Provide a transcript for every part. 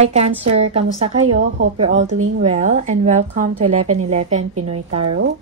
Hi Cancer, kamusta kayo? Hope you're all doing well and welcome to 11/11 Pinoy Tarot.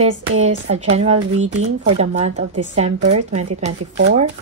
This is a general reading for the month of December 2024.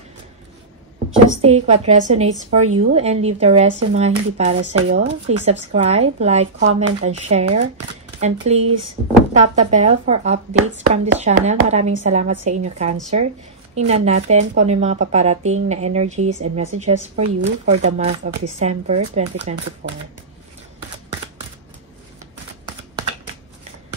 Just take what resonates for you and leave the rest yung mga hindi para sa'yo. Please subscribe, like, comment, and share. And please tap the bell for updates from this channel. Maraming salamat sa inyo Cancer. Tingnan natin kung ano yung mga paparating na energies and messages for you for the month of December 2024.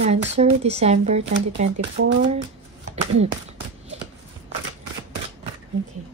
Cancer, December 2024. Okay.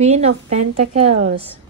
Queen of Pentacles.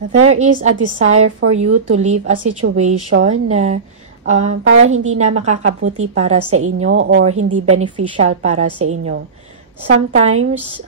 There is a desire for you to leave a situation na para hindi na makakabuti para sa inyo or hindi beneficial para sa inyo. Sometimes,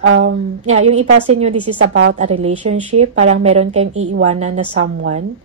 yung iba sa inyo, this is about a relationship. Parang meron kayong iiwanan na someone.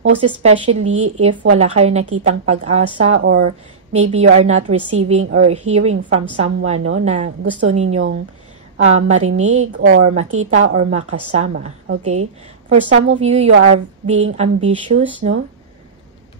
Most especially if wala kayong nakitang pag-asa or maybe you are not receiving or hearing from someone na gusto ninyong marinig or makita or makasama. Okay? For some of you, you are being ambitious, no?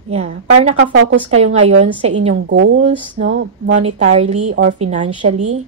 Yeah. Parang nakafocus kayo ngayon sa inyong goals, no? Monetarily or financially.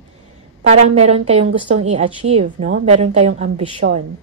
Parang meron kayong gustong i-achieve, no? Meron kayong ambisyon.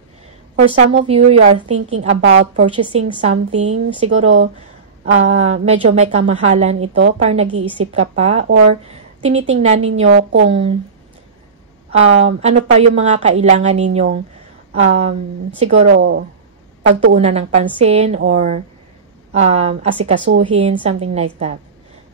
For some of you, you are thinking about purchasing something. Siguro, medyo may kamahalan ito. Parang nag-iisip ka pa. Or, tinitingnan ninyo kung ano pa yung mga kailangan ninyong siguro pagtuunan ng pansin or asikasuhin, something like that.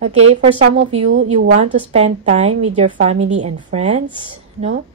Okay, for some of you, you want to spend time with your family and friends, no?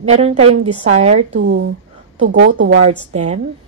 Meron kayong desire to go towards them.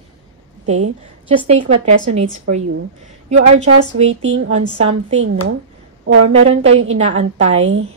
Okay, just take what resonates for you. You are just waiting on something, no? Or meron kayong inaantay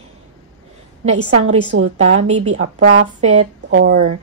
na isang resulta, maybe a profit or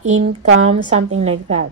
income, something like that.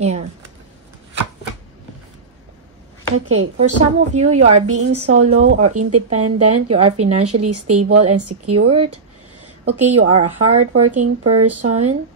Yeah. Okay, for some of you, you are being solo or independent. You are financially stable and secured. Okay, you are a hardworking person.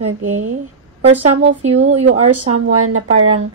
Okay. For some of you, you are someone na parang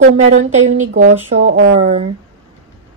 kung meron kayong negosyo or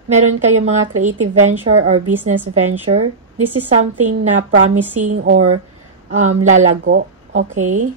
meron kayong mga creative venture or business venture, this is something na promising or lalago. Okay?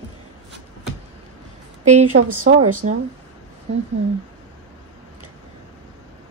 Page of Swords, no?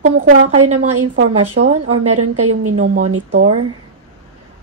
Kumukuha kayo ng mga informasyon or meron kayong minomonitor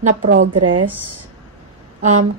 na progress.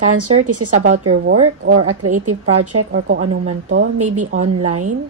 Cancer, this is about your work or a creative project or kung ano man to. Maybe online.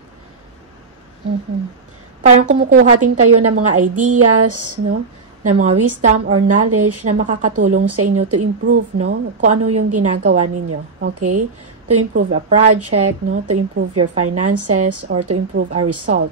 Parang kumukuha din kayo ng mga ideas, no? Ng mga wisdom or knowledge na makakatulong sa inyo to improve, no? Kung ano yung ginagawa ninyo, okay? To improve a project, no? To improve your finances or to improve a result.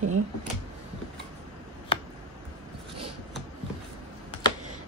Okay?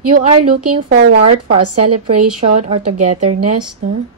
You are looking forward for a celebration or togetherness, no?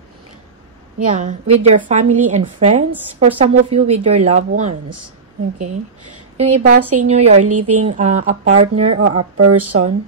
Yeah, with your family and friends. For some of you, with your loved ones. Okay? Yung iba sa inyo, you're leaving a partner or a person.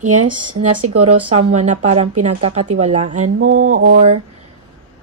Yes, na siguro someone na parang pinagkakatiwalaan mo or,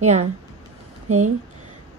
yeah. Okay?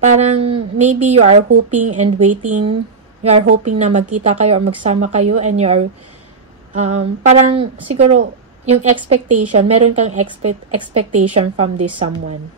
Parang maybe you are hoping and waiting. You are hoping na magkita kayo or magsama kayo and you are, parang siguro, yung expectation, meron kang expectation from this someone.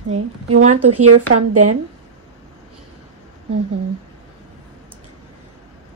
Okay? You want to hear from them.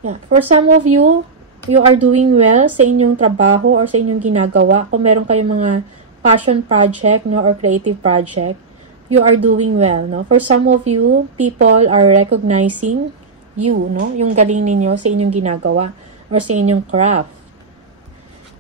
Yeah. For some of you, you are doing well sa inyong trabaho or sa inyong ginagawa. Kung meron kayong mga passion project, no, or creative project, you are doing well, no? For some of you, people are recognizing you, no? Yung galing ninyo sa inyong ginagawa or sa inyong craft.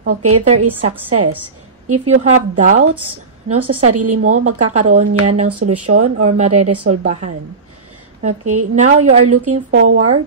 Okay, there is success. If you have doubts, no, sa sarili mo, magkakaroon yan ng solusyon or mareresolbahan. Okay, now you are looking forward,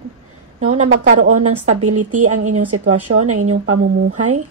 no, na magkaroon ng stability ang inyong sitwasyon, ang inyong pamumuhay.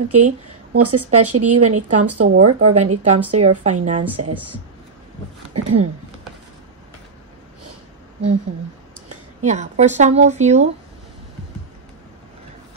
Okay, most especially when it comes to work or when it comes to your finances. Yeah, for some of you,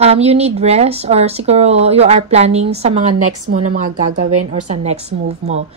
you need rest or siguro you are planning sa mga next mo na mga gagawin or sa next move mo.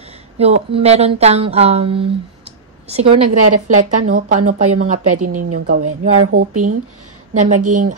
Meron kang, siguro nagre-reflect ka, no, kung ano pa yung mga pwede ninyong gawin. You are hoping na maging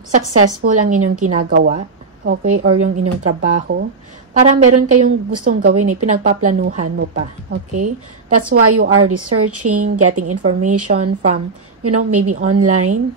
successful ang inyong ginagawa, okay, or yung inyong trabaho. Parang meron kayong gustong gawin, pinagpaplanuhan mo pa, okay? That's why you are researching, getting information from, maybe online.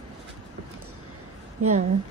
Yeah.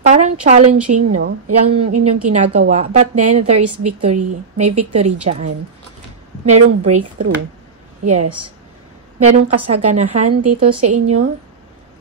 Parang challenging, no? Yung inyong ginagawa. But then, there is victory. May victory dyan. Merong breakthrough. Yes. Merong kasaganahan dito sa inyo.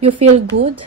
You feel good.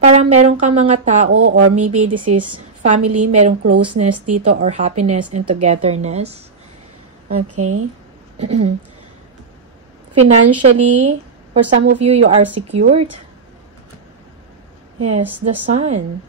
Parang meron kang mga tao or maybe this is family, merong closeness dito or happiness and togetherness. Okay. Financially, for some of you, you are secured. Yes, the Sun.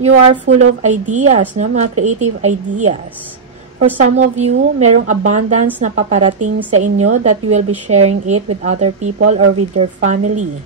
You are full of ideas, no? Mga creative ideas. For some of you, merong abundance na paparating sa inyo that you will be sharing it with other people or with your family.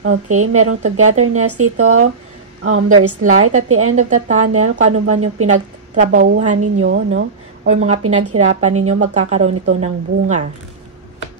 Okay, merong togetherness dito. There is light at the end of the tunnel. Kung ano man yung pinagtrabahuhan ninyo, no? Or mga pinaghirapan ninyo, magkakaroon ito ng bunga.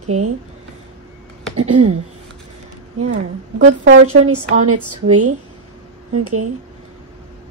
Okay? Yeah. Good fortune is on its way. Okay?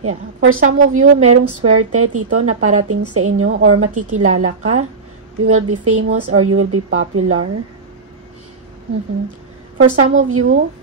Yeah. For some of you, merong swerte dito na parating sa inyo or makikilala ka. You will be famous or you will be popular. For some of you,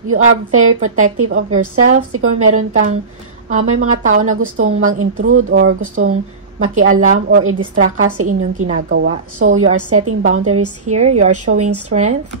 you are very protective of yourself. Siguro meron kang, may mga tao na gustong mang-intrude or gustong makialam or i-distract ka sa inyong ginagawa. So, you are setting boundaries here. You are showing strength.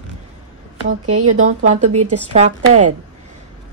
Okay, you don't want to be distracted.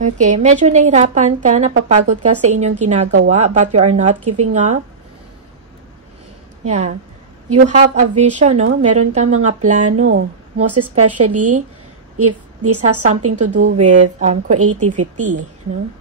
Okay, medyo nahirapan ka, napapagod ka sa inyong ginagawa, but you are not giving up. Yeah. You have a vision, no? Meron kang mga plano. Most especially, if this has something to do with creativity, no?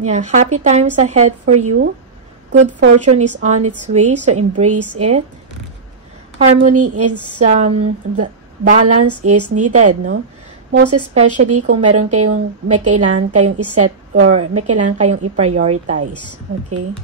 Yeah, happy times ahead for you. Good fortune is on its way, so embrace it. Harmony is, balance is needed, no? Most especially kung may kailangan kayong iset or may kailangan kayong i-prioritize. Okay?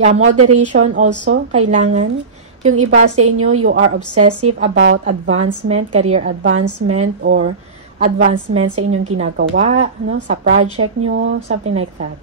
Yeah, moderation also, kailangan. Yung iba sa inyo, you are obsessive about advancement, career advancement, or advancement sa inyong ginagawa, no? Sa project nyo, something like that.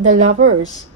The Lovers.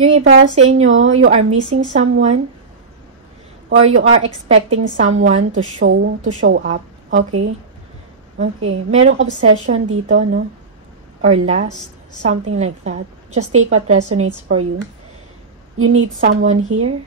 Yung iba sa inyo, you are missing someone or you are expecting someone to show up. Okay? Okay. Merong obsession dito, no? Or lust. Something like that. Just take what resonates for you. You need someone here.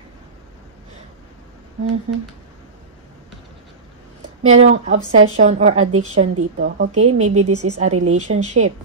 Merong obsession or addiction dito. Okay? Maybe this is a relationship.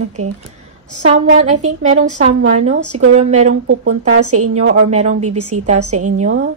Okay. Someone, I think merong someone, no? Siguro merong pupunta sa inyo or merong bibisita sa inyo.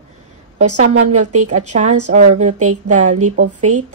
Or someone will take a chance or will take the leap of faith.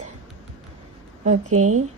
Okay.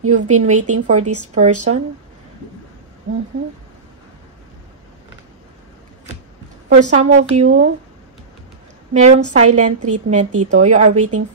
You've been waiting for this person. For some of you, merong silent treatment dito. You are waiting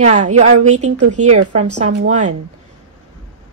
you are waiting to hear from someone.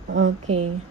Okay.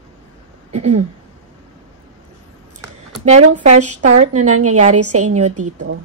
Merong fresh start na nangyayari sa inyo dito.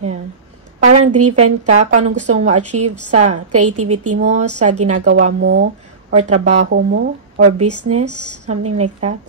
Yeah. Parang driven ka kung anong gusto mong ma-achieve sa creativity mo, sa ginagawa mo, or trabaho mo, or business, something like that.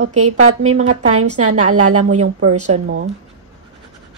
Okay, but may mga times na naalala mo yung person mo.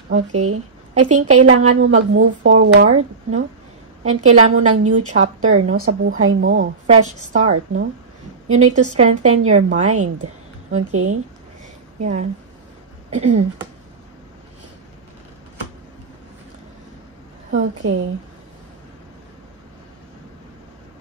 Okay? I think kailangan mo mag-move forward, no? And kailangan mo ng new chapter, no? Sa buhay mo. Fresh start, no? You need to strengthen your mind. Okay? Yeah. Okay.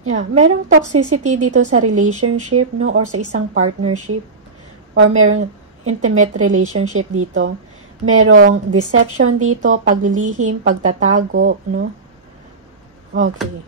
Yeah. Merong toxicity dito sa relationship, no? Or sa isang partnership. Or merong intimate relationship dito. Merong deception dito, paglilihim, pagtatago, no? Okay.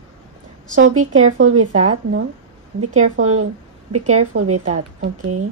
So, be careful with that, no? Be careful with that, okay?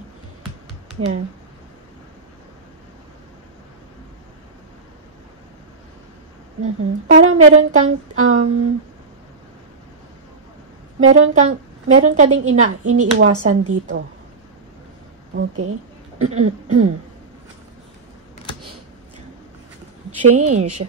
Yeah. Parang meron ka ding iniiwasan dito. Okay? Change.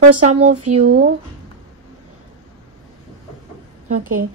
For some of you, okay,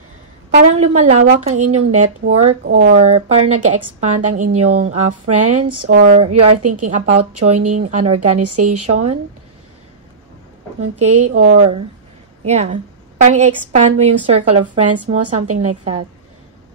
parang lumalawak ang inyong network or parang nag-expand ang inyong friends or you are thinking about joining an organization. Okay? Or, yeah, parang i-expand mo yung circle of friends mo, something like that.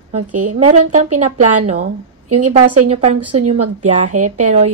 Okay? Meron kang pinaplano. Yung iba sa inyo parang gusto nyo magbiyahe, pero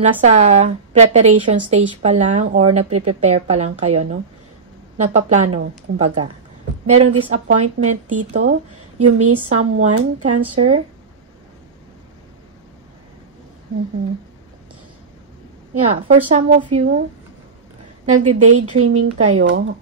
nasa preparation stage pa lang or nagpre-prepare pa lang kayo, no? Nagpaplano, kumbaga. Merong disappointment dito. You miss someone, Cancer. Yeah, for some of you, nagde-daydreaming kayo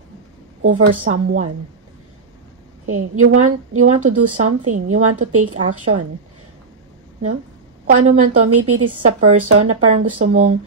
over someone. Okay, you want to do something. You want to take action. No? Kung ano man to, maybe this is a person na parang gusto mong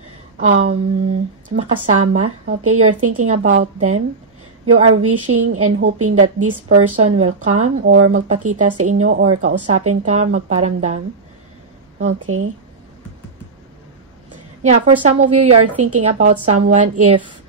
makasama. Okay, you're thinking about them. You are wishing and hoping that this person will come or magpakita sa inyo or kausapin ka, magparamdam. Okay. Yeah, for some of you, you are thinking about someone if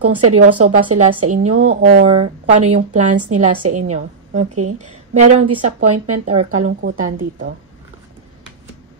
kung seryoso ba sila sa inyo or kung ano yung plans nila sa inyo. Okay? Merong disappointment or kalungkutan dito.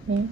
Okay?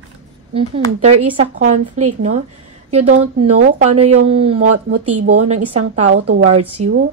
There is a conflict, no? You don't know kung ano yung motibo ng isang tao towards you.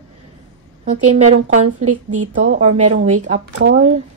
Okay? Merong conflict dito or merong wake-up call.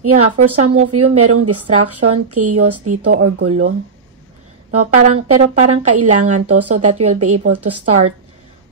Yeah, for some of you, merong distraction, chaos dito, or gulo. No, pero parang kailangan to so that you will be able to start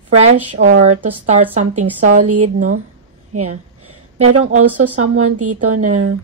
fresh or to start something solid, no? Yeah. Merong also someone dito na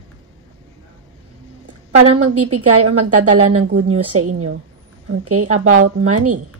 parang magbibigay or magdadala ng good news sa inyo. Okay? About money.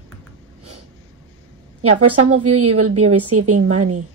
Yeah, for some of you, you will be receiving money.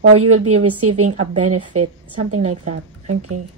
Or you will be receiving a benefit. Something like that. Okay.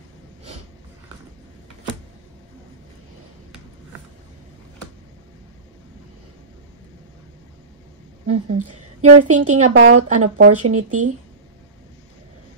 You're thinking about an opportunity.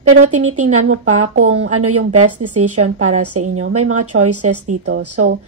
Pero tinitingnan mo pa kung ano yung best decision para sa inyo. May mga choices dito. So,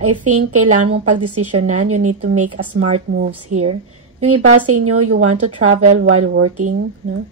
I think kailangan mong pag-desisyonan. You need to make a smart moves here. Yung iba sa inyo, you want to travel while working. No?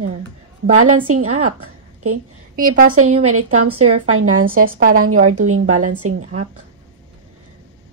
Yeah. Balancing act. Okay? Yung iba sa inyo, when it comes to your finances, parang you are doing balancing act.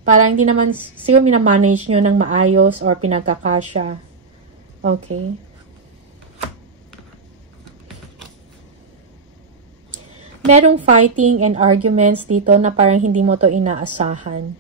Parang hindi naman, siguro minamanage nyo ng maayos or pinagkakasya. Okay? Merong fighting and arguments dito na parang hindi mo to inaasahan.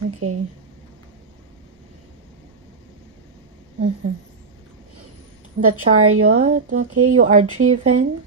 Okay. The Chariot. Okay, you are driven.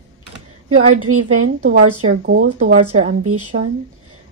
You are driven towards your goal, towards your ambition.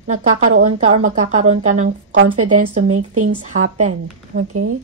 Nagkakaroon ka or magkakaroon ka ng confidence to make things happen. Okay?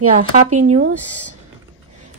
Yeah, happy news.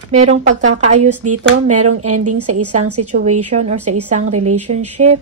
Merong pagkakaayos dito. Merong ending sa isang situation or sa isang relationship.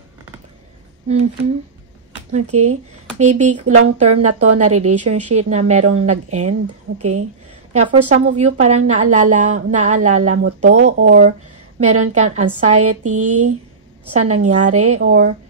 Okay? Maybe long term na to na relationship na merong nag-end. Okay? Yeah, for some of you, parang naalala mo to or meron kang anxiety sa nangyari or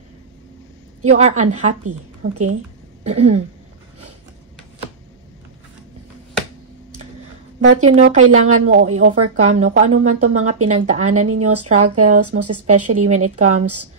you are unhappy, okay? But you know, kailangan mo i-overcome, no? Kung ano man itong mga pinagdaanan ninyo, struggles, most especially when it comes,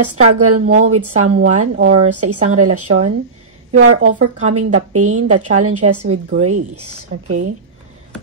struggle mo with someone or sa isang relasyon, you are overcoming the pain, the challenges with grace, okay?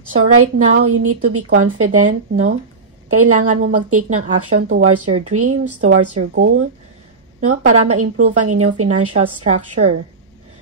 So right now, you need to be confident, no? Kailangan mo mag-take ng action towards your dreams, towards your goal, no, para ma-improve ang inyong financial structure.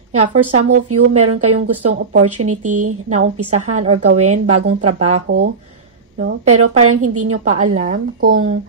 Yeah, for some of you, meron kayong gustong opportunity na umpisahan or gawin bagong trabaho, no? Pero parang hindi nyo pa alam kung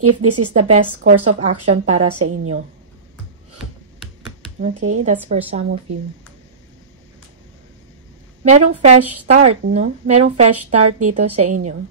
if this is the best course of action para sa inyo. Okay, that's for some of you. Merong fresh start, no? Merong fresh start dito sa inyo.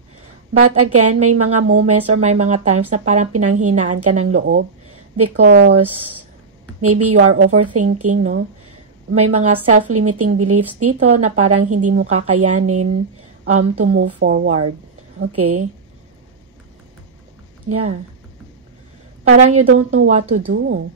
But again, may mga moments or may mga times na parang pinanghinaan ka ng loob because maybe you are overthinking, no? May mga self-limiting beliefs dito na parang hindi mo kakayanin to move forward. Okay? Yeah. Parang you don't know what to do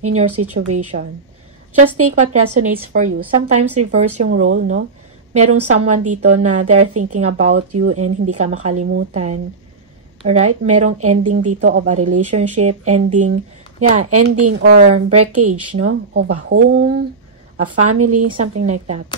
in your situation. Just take what resonates for you. Sometimes reverse yung role, no? Merong someone dito na they're thinking about you and hindi ka makalimutan. Alright? Merong ending dito of a relationship, ending or breakage, no? Of a home, a family, something like that.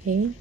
Okay?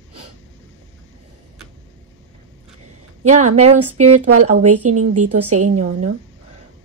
Yeah, merong spiritual awakening dito sa inyo, no?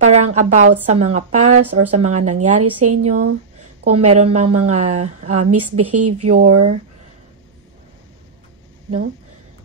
Parang about sa mga past or sa mga nangyari sa inyo. Kung meron mang mga misbehavior, no?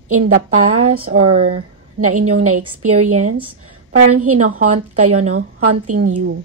In the past or na inyong na-experience, parang hino-haunt kayo, no? Haunting you.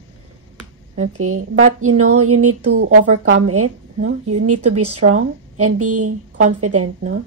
Okay? But, you know, you need to overcome it, no? You need to be strong and be confident, no?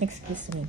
Excuse me.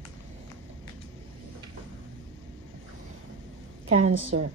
Cancer.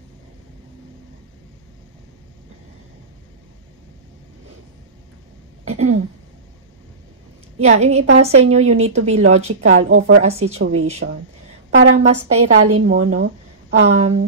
Yeah, yung iba sa inyo, you need to be logical over a situation. Parang mas pairalin mo, no?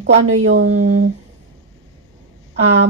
Kung ano yung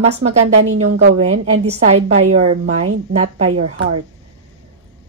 mas maganda ninyong gawin and decide by your mind, not by your heart.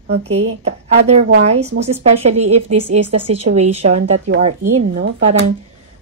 Okay? Otherwise, most especially if this is the situation that you are in, no? Parang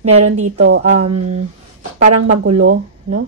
meron dito, parang magulo, no?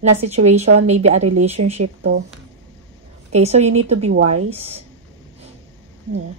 Na situation, maybe a relationship to. Okay, so you need to be wise. Yeah.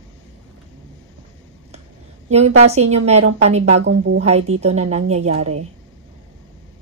Yung iba sa inyo, merong panibagong buhay dito na nangyayari.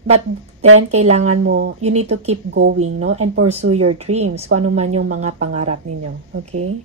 But then, kailangan mo, you need to keep going, no? And pursue your dreams, kung ano man yung mga pangarap ninyo. Okay?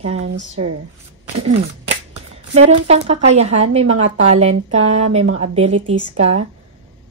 Cancer. Meron kang kakayahan, may mga talent ka, may mga abilities ka,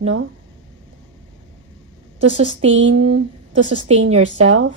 no? To sustain yourself.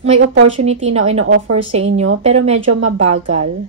May opportunity na ino-offer sa inyo, pero medyo mabagal.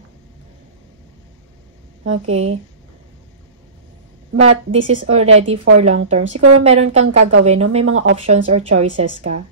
Okay. But this is already for long term. Siguro meron kang gagawin, no? May mga options or choices ka.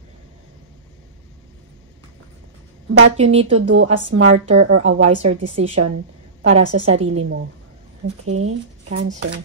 But you need to do a smarter or a wiser decision para sa sarili mo. Okay? Cancer.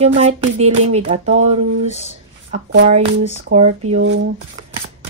You might be dealing with a Taurus, Aquarius, Scorpio,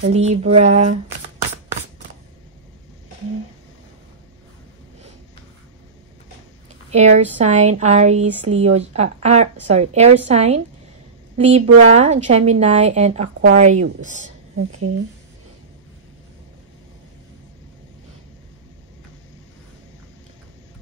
Libra. Air sign, Aries, Leo, air sign, Libra, Gemini, and Aquarius. Okay.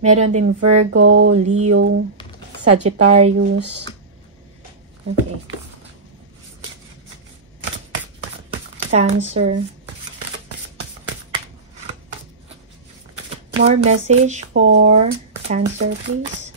Meron din Virgo, Leo, Sagittarius. Okay. Cancer. More message for Cancer, please.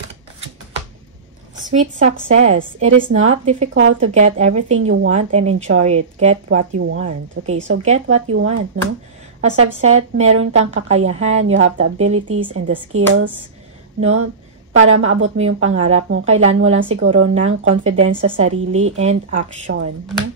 Sweet success. It is not difficult to get everything you want and enjoy it. Get what you want. Okay, so get what you want, no? As I've said, meron kang kakayahan. You have the abilities and the skills, no? Para maabot mo yung pangarap mo. Kailan mo lang siguro ng confidence sa sarili and action. No?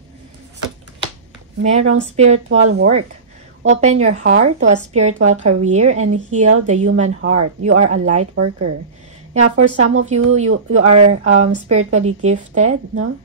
Merong spiritual work. Open your heart to a spiritual career and heal the human heart. You are a light worker. Yeah, for some of you, you are spiritually gifted, no?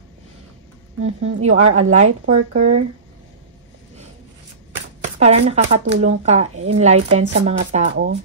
You are a light worker. Para nakakatulong ka, enlighten sa mga tao.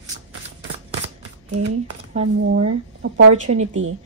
Okay, one more. Opportunity.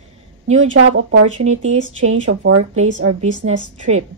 New job opportunities, change of workplace or business trip.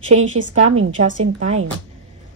Change is coming just in time.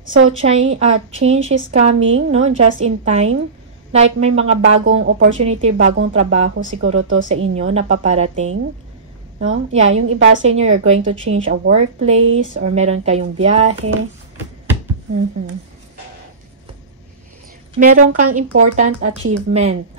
So, change is coming, no? Just in time. Like, may mga bagong opportunity, bagong trabaho siguro to sa inyo na paparating. No? Yeah, yung iba sa inyo, you're going to change a workplace or meron kayong biyahe. Meron kang important achievement,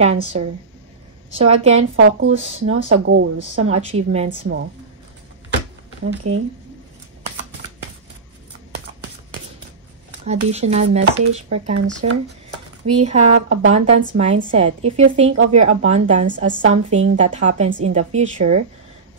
Cancer. So, again, focus, no, sa goals, sa mga achievements mo. Okay. Additional message for Cancer. We have abundance mindset. If you think of your abundance as something that happens in the future,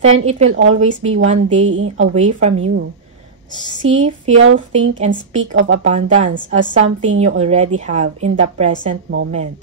then it will always be one day away from you. See, feel, think, and speak of abundance as something you already have in the present moment.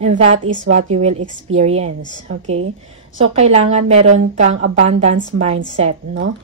And that is what you will experience. Okay? So, kailangan meron kang abundance mindset, no?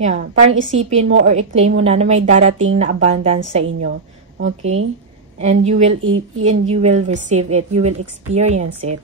Yeah. Parang isipin mo or i-claim mo na may darating na abundance sa inyo. Okay? And you will receive it. You will experience it.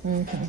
Okay.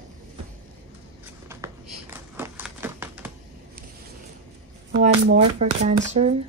One more for Cancer.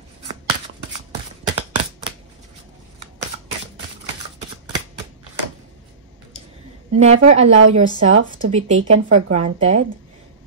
Never allow yourself to be taken for granted.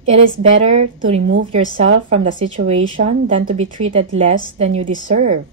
It is better to remove yourself from the situation than to be treated less than you deserve.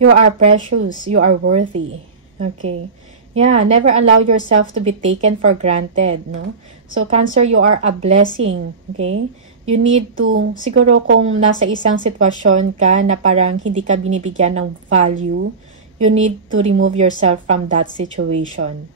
You are precious. You are worthy. Okay. Yeah, never allow yourself to be taken for granted, no? So, Cancer, you are a blessing. Okay? You need to, siguro kung nasa isang sitwasyon ka na parang hindi ka binibigyan ng value, you need to remove yourself from that situation.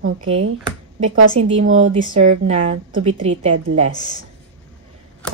Okay? Because hindi mo deserve na to be treated less.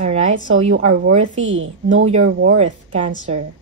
Alright? So, you are worthy. Know your worth, Cancer.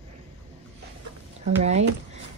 Alright?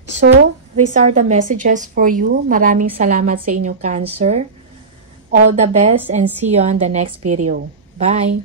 So, these are the messages for you. Maraming salamat sa inyo, Cancer. All the best and see you on the next video. Bye!